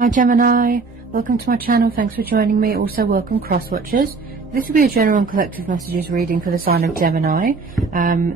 Hi Gemini, welcome to my channel. Thanks for joining me. Also welcome cross watchers. This will be a general and collective messages reading for the sign of Gemini.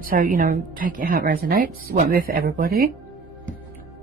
So you know, take it how it resonates. It won't be for everybody.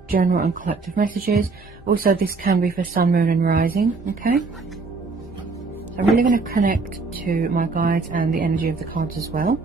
General and collective messages. Also this can be for sun, moon and rising. Okay, so I'm really going to connect to my guides and the energy of the cards as well.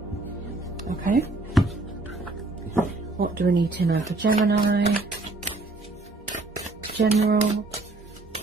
Okay, what do we need to know for Gemini? General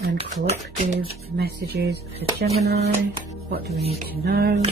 and collective messages for Gemini. What do we need to know?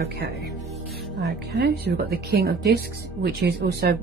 Okay, so we've got the King of Discs, which is also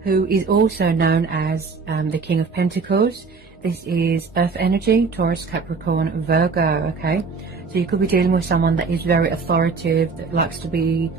who is also known as the King of Pentacles. This is earth energy, Taurus, Capricorn, Virgo. Okay, so you could be dealing with someone that is very authoritative, that likes to be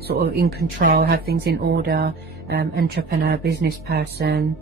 sort of in control, have things in order, entrepreneur, business person.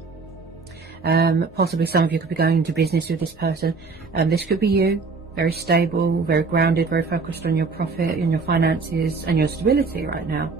Possibly some of you could be going into business with this person. This could be you, very stable, very grounded, very focused on your profit and your finances and your stability right now.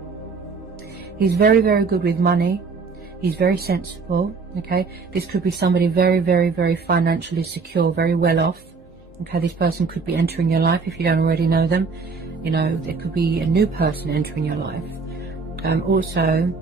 He's very, very good with money. He's very sensible. Okay, this could be somebody very, very, very financially secure, very well off. Okay, this person could be entering your life if you don't already know them. You know, there could be a new person entering your life. Also,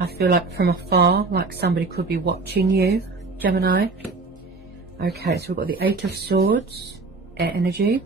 I feel like from afar, like somebody could be watching you, Gemini. Okay, so we've got the Eight of Swords, air energy.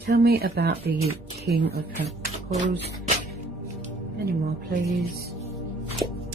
Tell me about the King of Pentacles. Any more, please?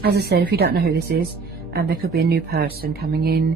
As I said, if you don't know who this is, there could be a new person coming in.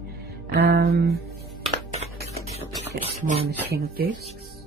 Get some more on this King of Discs.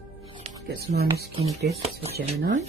Get some more on this King of Discs for Gemini.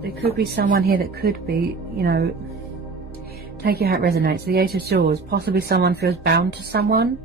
There could be someone here that could be, you know, take it how it resonates. The Eight of Swords, possibly someone feels bound to someone,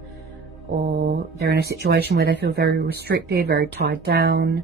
or they're in a situation where they feel very restricted, very tied down.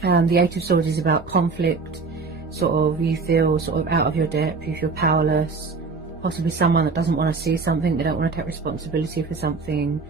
The Eight of Swords is about conflict. Sort of, you feel sort of out of your depth, you feel powerless. Possibly someone that doesn't want to see something, they don't want to take responsibility for something.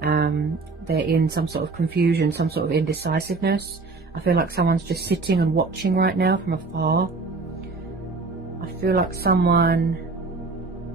They're in some sort of confusion, some sort of indecisiveness. I feel like someone's just sitting and watching right now from afar. I feel like someone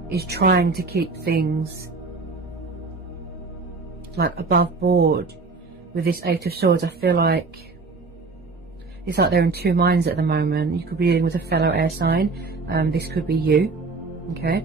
is trying to keep things like above board. With this Eight of Swords, I feel like it's like they're in two minds at the moment. You could be dealing with a fellow air sign. This could be you. Okay,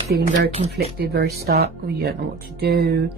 feeling very conflicted, very stuck, or you don't know what to do.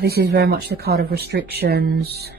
This is very much the card of restrictions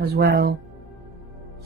as well.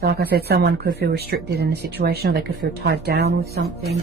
So like I said, someone could feel restricted in a situation, or they could feel tied down with something,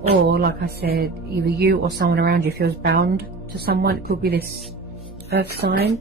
or like I said, either you or someone around you feels bound to someone. It could be this earth sign.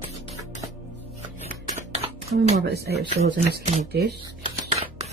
Tell me more about this Eight of Swords and this King of Discs.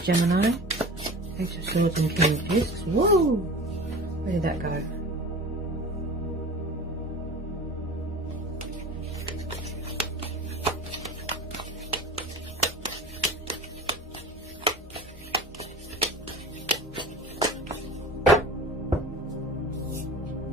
Gemini. Eight of Swords and King of Discs. Whoa! Where did that go?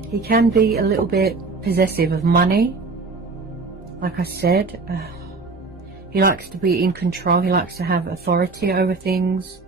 He can be a little bit possessive of money. Like I said, he likes to be in control. He likes to have authority over things.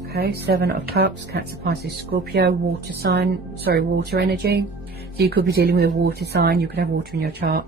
Okay, Seven of Cups, Cancer, Pisces, Scorpio, water sign, sorry, water energy. So you could be dealing with a water sign. You could have water in your chart.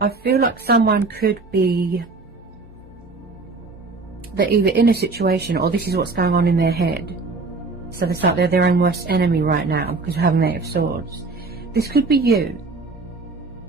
I feel like someone could be, they're either in a situation, or this is what's going on in their head. So it's like they're their own worst enemy right now because we're having the Eight of Swords. This could be you,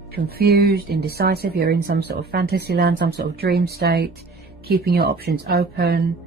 confused, indecisive. You're in some sort of fantasy land, some sort of dream state, keeping your options open,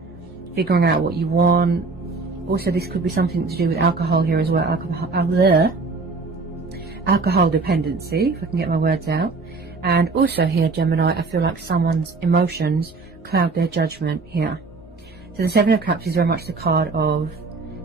figuring out what you want. Also, this could be something to do with alcohol here as well. Alcohol dependency, if I can get my words out. And also here, Gemini, I feel like someone's emotions cloud their judgment here. So the Seven of Cups is very much the card of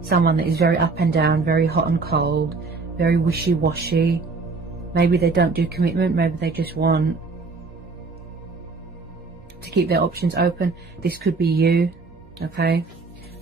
someone that is very up and down, very hot and cold, very wishy-washy. Maybe they don't do commitment, maybe they just want to keep their options open. This could be you, okay?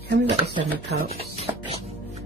Tell me about the Seven of Cups.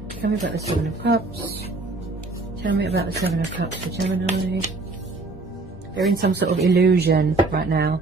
Tell me about the Seven of Cups. Tell me about the Seven of Cups for Gemini. They're in some sort of illusion right now.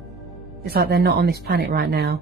It's like they're not on this planet right now.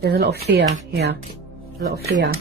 There's a lot of fear here. A lot of fear.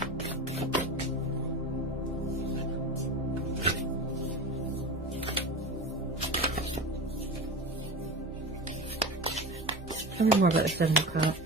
Tell me more about the Seven of Cups.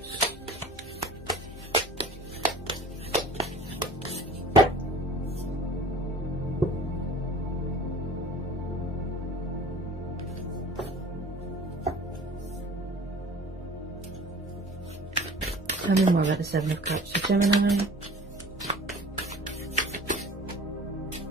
Tell me more about the Seven of Cups for Gemini.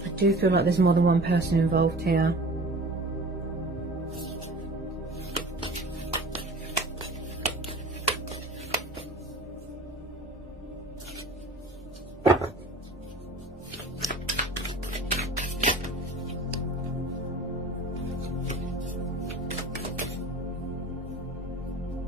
I do feel like there's more than one person involved here.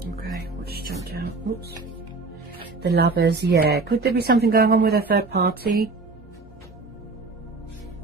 Okay, what just jumped out? Oops. The Lovers, yeah. Could there be something going on with a third party?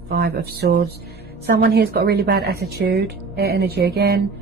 Five of Swords. Someone here's got a really bad attitude. Air energy again.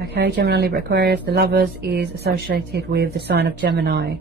Okay, Gemini, Libra, Aquarius. The Lovers is associated with the sign of Gemini.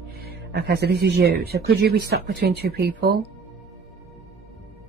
Okay, so this is you. So could you be stuck between two people?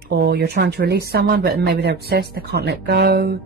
Or you're trying to release someone, but maybe they're obsessed, they can't let go.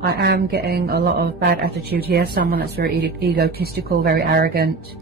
I am getting a lot of bad attitude here. Someone that's very egotistical, very arrogant.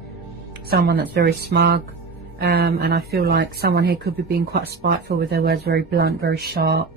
Someone that's very smug, and I feel like someone here could be being quite spiteful with their words, very blunt, very sharp.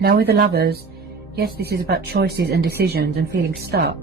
Now with the Lovers, yes, this is about choices and decisions and feeling stuck,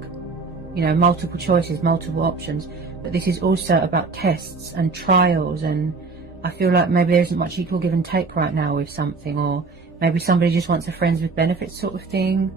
you know, multiple choices, multiple options, but this is also about tests and trials, and I feel like maybe there isn't much equal give and take right now with something, or maybe somebody just wants a friends with benefits sort of thing.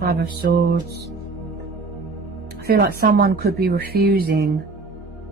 Five of Swords. I feel like someone could be refusing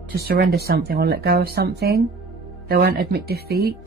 to surrender something or let go of something. They won't admit defeat.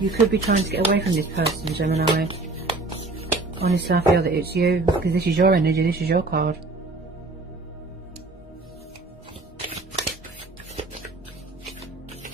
You could be trying to get away from this person, Gemini. Honestly, I feel that it's you, because this is your energy, this is your card.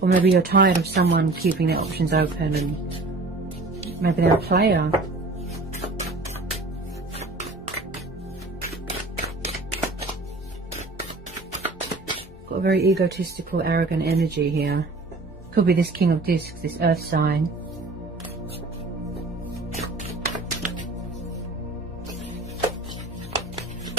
Or maybe you're tired of someone keeping their options open, and maybe they're a player. Got a very egotistical, arrogant energy here. Could be this King of Discs, this Earth sign.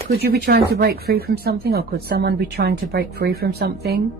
Could you be trying to break free from something, or could someone be trying to break free from something?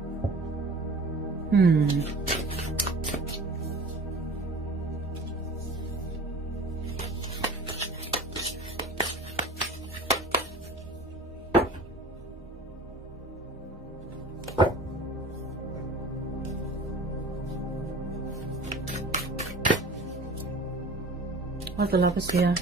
Why's the Lovers here?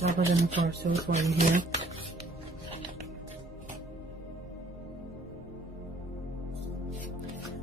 Lovers and the Taurus, why are you here?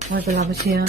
Why are the Lovers here?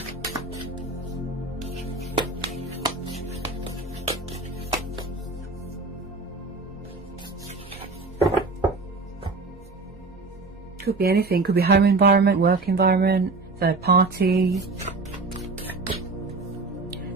Could be anything. Could be home environment, work environment, third party.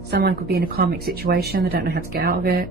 Someone could be in a karmic situation. They don't know how to get out of it.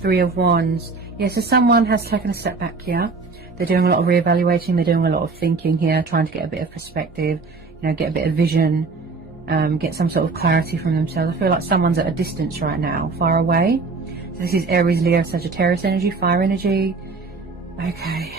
Three of Wands. Yeah, so someone has taken a step back here. They're doing a lot of reevaluating. They're doing a lot of thinking here, trying to get a bit of perspective. You know, get a bit of vision, get some sort of clarity from themselves. I feel like someone's at a distance right now, far away. So this is Aries, Leo, Sagittarius energy, fire energy. Okay.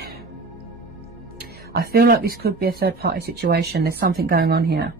I feel like this could be a third party situation. There's something going on here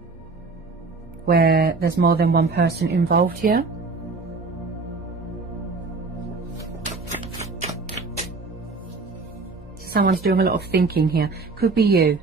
where there's more than one person involved here. Someone's doing a lot of thinking here. Could be you.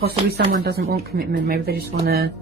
Possibly someone doesn't want commitment. Maybe they just want to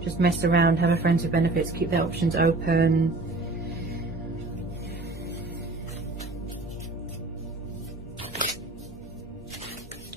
just mess around, have a friends with benefits, keep their options open.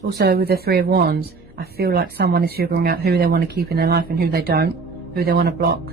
Also with the Three of Wands, I feel like someone is figuring out who they want to keep in their life and who they don't, who they want to block,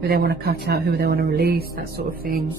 who they want to cut out, who they want to release, that sort of thing.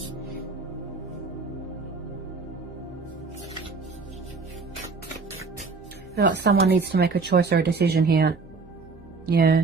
I feel like someone needs to make a choice or a decision here. Yeah.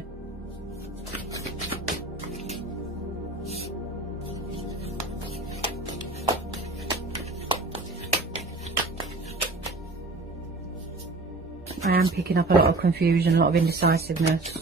I am picking up a lot of confusion, a lot of indecisiveness.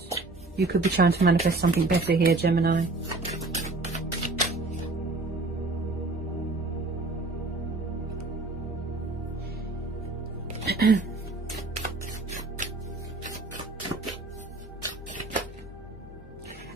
You could be trying to manifest something better here, Gemini.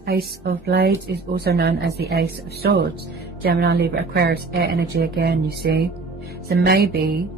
Ace of Blades is also known as the Ace of Swords. Gemini, Libra, Aquarius, air energy again, you see. So maybe,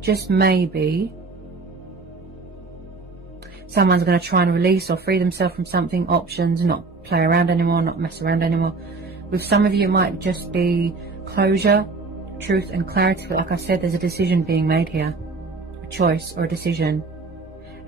just maybe, someone's going to try and release or free themselves from something, options, not play around anymore, not mess around anymore. With some of you, it might just be closure, truth and clarity. But like I said, there's a decision being made here, a choice or a decision.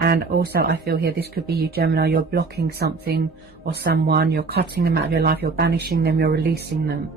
And also I feel here, this could be you, Gemini, you're blocking something or someone, you're cutting them out of your life, you're banishing them, you're releasing them.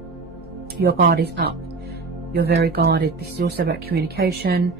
Your guard is up. You're very guarded. This is also about communication.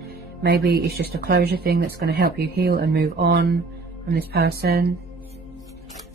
Maybe it's just a closure thing that's going to help you heal and move on from this person.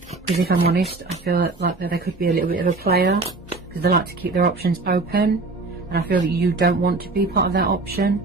Because if I'm honest, I feel like they could be a little bit of a player, because they like to keep their options open. And I feel that you don't want to be part of that options.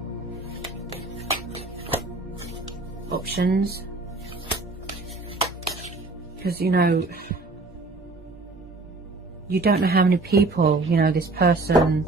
Because, you know, you don't know how many people, you know, this person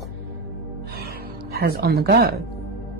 has on the go.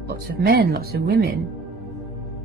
Lots of men, lots of women.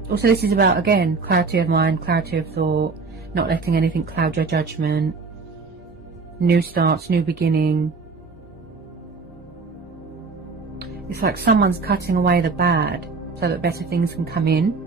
Also, this is about, again, clarity of mind, clarity of thought, not letting anything cloud your judgment, new starts, new beginning. It's like someone's cutting away the bad so that better things can come in.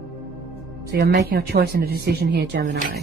So you're making a choice and a decision here, Gemini,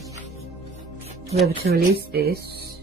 whether to release this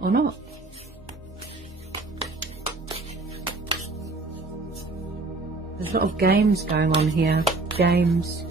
or not. There's a lot of games going on here. Games.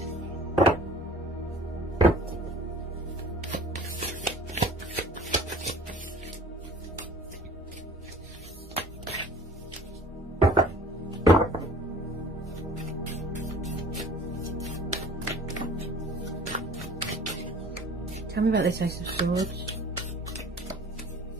Tell me about this Ace of Swords.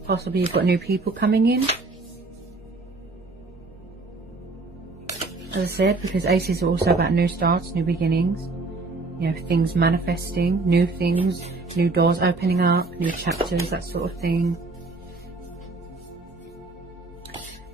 Possibly you've got new people coming in. As I said, because aces are also about new starts, new beginnings. You know, things manifesting, new things, new doors opening up, new chapters, that sort of thing.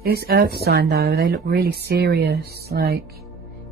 This earth sign though, they look really serious, like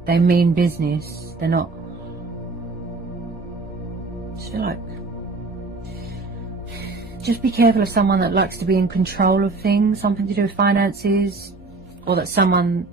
they mean business. They're not, I just feel like, just be careful of someone that likes to be in control of things, something to do with finances, or that someone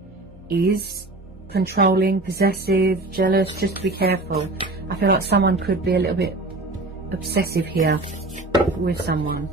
is controlling, possessive, jealous. Just be careful. I feel like someone could be a little bit obsessive here with someone.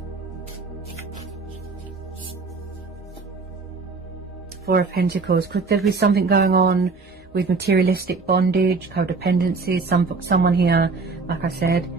Four of Pentacles. Could there be something going on with materialistic bondage, codependency? Someone here, like I said,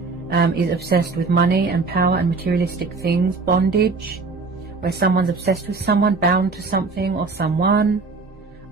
is obsessed with money and power and materialistic things. Bondage, where someone's obsessed with someone, bound to something or someone,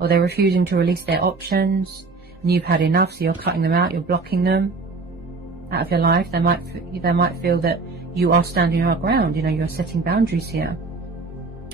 or they're refusing to release their options, and you've had enough, so you're cutting them out, you're blocking them out of your life. They might feel that you are standing your ground, you know, you're setting boundaries here.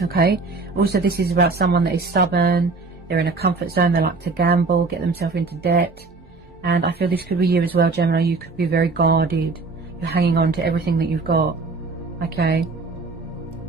Okay. Also, this is about someone that is stubborn, they're in a comfort zone, they like to gamble, get themselves into debt. And I feel this could be you as well, Gemini. You could be very guarded, you're hanging on to everything that you've got. Okay.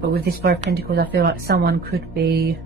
But with this Four of Pentacles, I feel like someone could be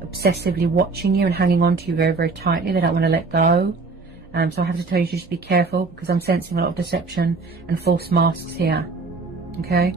obsessively watching you and hanging on to you very, very tightly. They don't want to let go. So I have to tell you to just be careful, because I'm sensing a lot of deception and false masks here. Okay.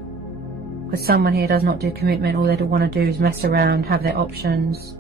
Because someone here does not do commitment. All they do want to do is mess around, have their options.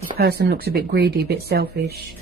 This person looks a bit greedy, a bit selfish.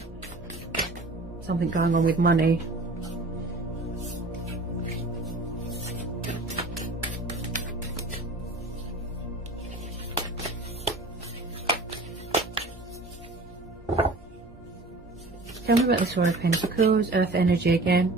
Something going on with money. Tell me about the Four of Pentacles, Earth energy again.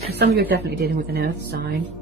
So some of you are definitely dealing with an Earth sign.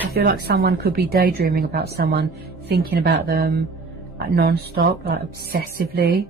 I feel like someone could be daydreaming about someone, thinking about them like non-stop, like obsessively,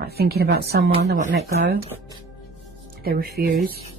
like thinking about someone. They won't let go, they refuse.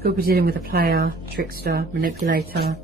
Could be dealing with a player, trickster, manipulator.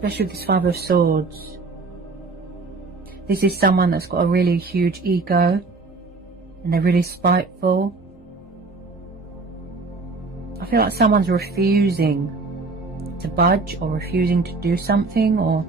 Especially with this Five of Swords. This is someone that's got a really huge ego and they're really spiteful. I feel like someone's refusing to budge or refusing to do something or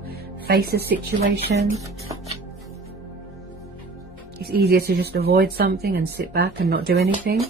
face a situation. It's easier to just avoid something and sit back and not do anything.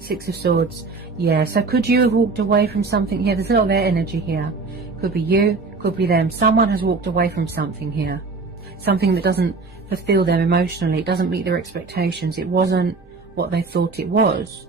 Six of Swords. Yeah, so could you have walked away from something? Yeah, there's a lot of air energy here. Could be you, could be them. Someone has walked away from something here. Something that doesn't fulfill them emotionally. It doesn't meet their expectations. It wasn't what they thought it was.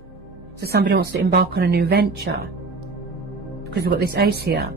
So somebody wants to embark on a new venture. Because we've got this Ace here.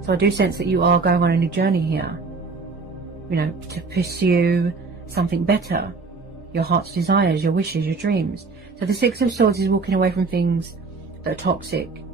So I do sense that you are going on a new journey here. You know, to pursue something better. Your heart's desires, your wishes, your dreams. So the Six of Swords is walking away from things that are toxic,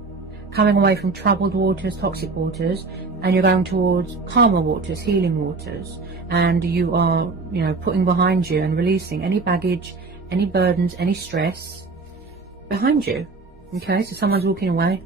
coming away from troubled waters, toxic waters, and you're going towards calmer waters, healing waters, and you are, you know, putting behind you and releasing any baggage, any burdens, any stress behind you. Okay, so someone's walking away.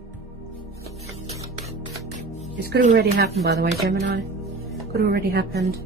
This could have already happened, by the way, Gemini. Could have already happened.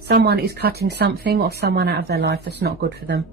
Someone is cutting something or someone out of their life that's not good for them.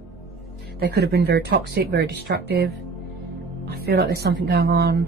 They could have been very toxic, very destructive. I feel like there's something going on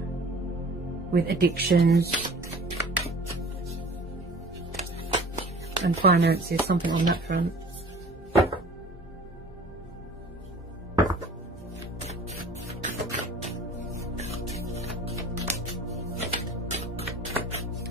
with addictions and finances, something on that front.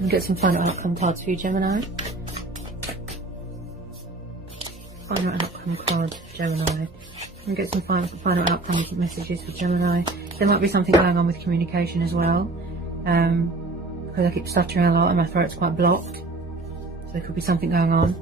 And get some final outcome cards for you, Gemini. Final outcome cards for Gemini. And get some final outcome messages for Gemini. There might be something going on with communication as well. Because I keep stuttering a lot and my throat's quite blocked. So there could be something going on.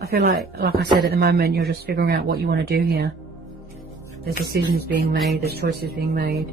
I feel like I said, at the moment you're just figuring out what you want to do here. There's decisions being made, there's choices being made.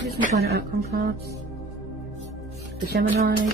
Here's some final outcome cards for Gemini.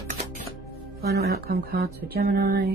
Final outcome cards for Gemini.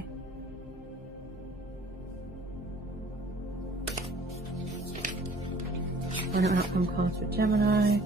Final outcome cards for Gemini.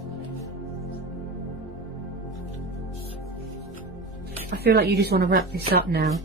I feel like you just want to wrap this up now,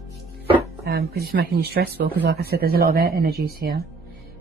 because it's making you stressful, because like I said, there's a lot of air energies here,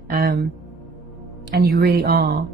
and you really are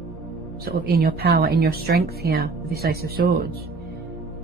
sort of in your power, in your strength here with this Ace of Swords.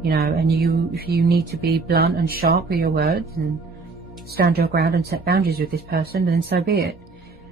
You know, and if you need to be blunt and sharp with your words and stand your ground and set boundaries with this person, then so be it.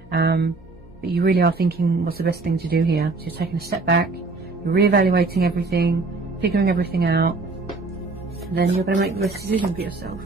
But you really are thinking what's the best thing to do here. So you're taking a step back, you're reevaluating everything, figuring everything out, and then you're going to make the best decision for yourself.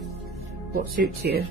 What suits you.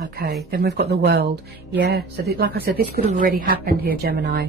Okay, then we've got the World. Yeah, so like I said, this could have already happened here, Gemini.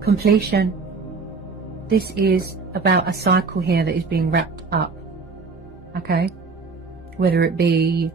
Completion. This is about a cycle here that is being wrapped up. Okay, whether it be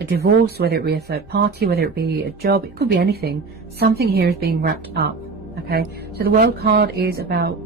a divorce, whether it be a third party, whether it be a job, it could be anything. Something here is being wrapped up. Okay, so the World card is about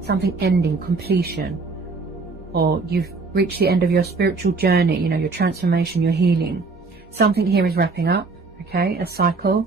something ending, completion, or you've reached the end of your spiritual journey, you know, your transformation, your healing. Something here is wrapping up. Okay, a cycle.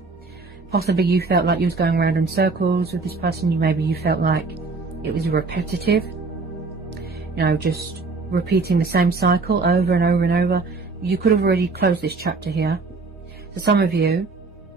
Possibly you felt like you was going around in circles with this person. Maybe you felt like it was repetitive, you know, just repeating the same cycle over and over and over. You could have already closed this chapter here. So some of you,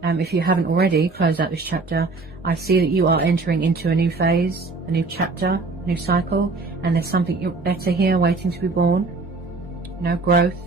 if you haven't already closed out this chapter, I see that you are entering into a new phase, a new chapter, a new cycle, and there's something better here waiting to be born. You know, growth.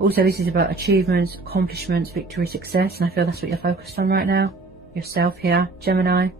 Also, this is about achievements, accomplishments, victory, success, and I feel that's what you're focused on right now. Yourself here, Gemini.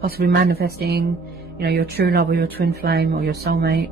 Possibly manifesting, you know, your true love or your twin flame or your soulmate,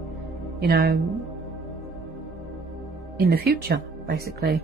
you know, in the future, basically.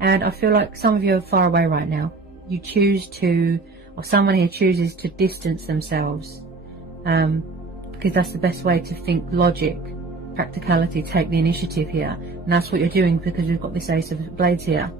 And I feel like some of you are far away right now. You choose to, or someone here chooses to distance themselves, because that's the best way to think. Logic, practicality, take the initiative here. And that's what you're doing, because we've got this Ace of Blades here,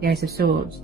the Ace of Swords.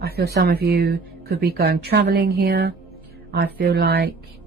I feel some of you could be going traveling here. I feel like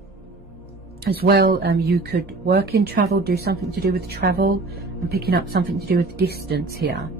as well, you could work in travel, do something to do with travel, and picking up something to do with distance here.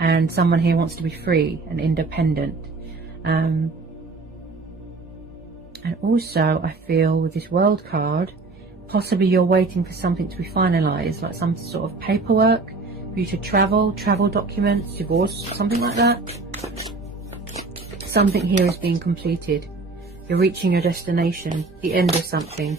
And someone here wants to be free and independent. And also I feel with this World card, possibly you're waiting for something to be finalized, like some sort of paperwork for you to travel documents, divorce, something like that. Something here is being completed. You're reaching your destination, the end of something.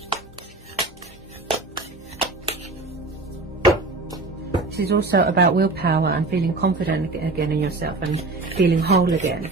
This is also about willpower and feeling confident again in yourself and feeling whole again.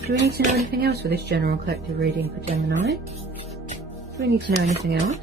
Do we need to know anything else for this general collective reading for Gemini? Do we need to know anything else?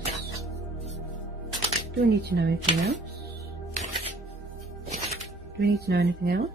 Do we need to know anything else? Do we need to know anything else?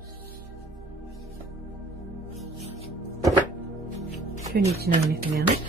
Do we need to know anything else?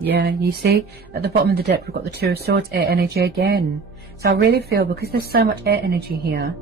Yeah, you see at the bottom of the deck we've got the Two of Swords, air energy again. So I really feel, because there's so much air energy here,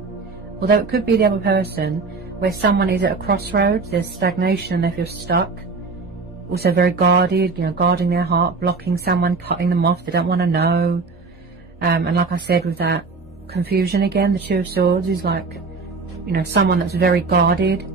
although it could be the other person, where someone is at a crossroads, there's stagnation, they feel stuck, also very guarded, you know, guarding their heart, blocking someone, cutting them off, they don't want to know. And like I said, with that confusion again, the Two of Swords is like, you know, someone that's very guarded.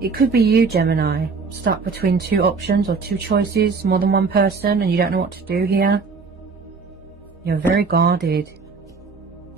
It could be you, Gemini, stuck between two options or two choices, more than one person, and you don't know what to do here. You're very guarded.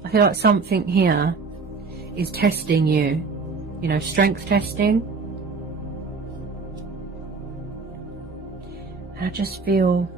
I feel like something here is testing you, you know, strength testing. And I just feel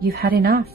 you've had enough.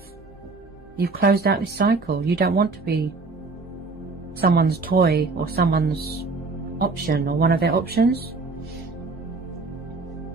You've closed out this cycle. You don't want to be someone's toy or someone's option or one of their options.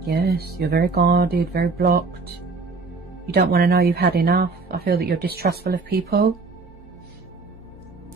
Yes, you're very guarded, very blocked. You don't want to know you've had enough. I feel that you're distrustful of people.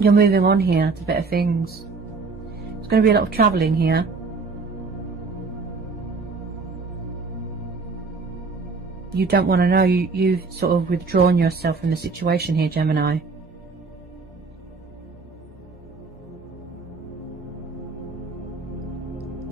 You're moving on here to better things. There's going to be a lot of travelling here. You don't want to know. You've sort of withdrawn yourself from the situation here, Gemini.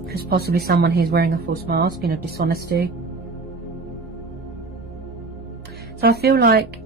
Because possibly someone here is wearing a false mask, you know, dishonesty. So I feel like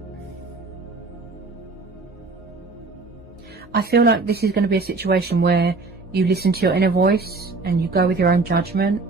this is going to be a situation where you listen to your inner voice and you go with your own judgment,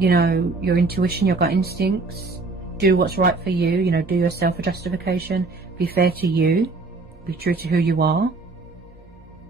you know, your intuition, your gut instincts, do what's right for you, you know, do yourself a justification, be fair to you, be true to who you are,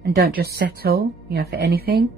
and don't just settle, you know, for anything.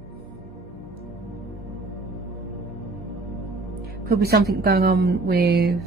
Could be something going on with,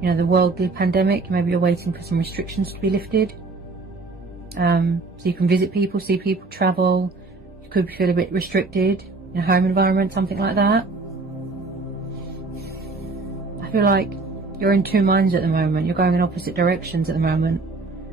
you know, the worldly pandemic. Maybe you're waiting for some restrictions to be lifted, so you can visit people, see people, travel. You could feel a bit restricted in a home environment, something like that. I feel like you're in two minds at the moment. You're going in opposite directions at the moment.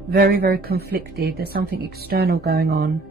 Very, very conflicted. There's something external going on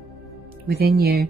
within you.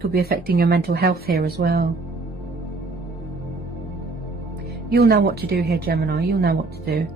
Could be affecting your mental health here as well. You'll know what to do here, Gemini. You'll know what to do.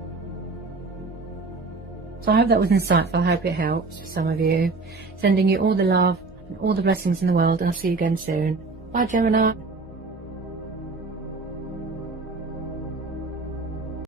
So I hope that was insightful. I hope it helps for some of you. Sending you all the love and all the blessings in the world. And I'll see you again soon. Bye, Gemini.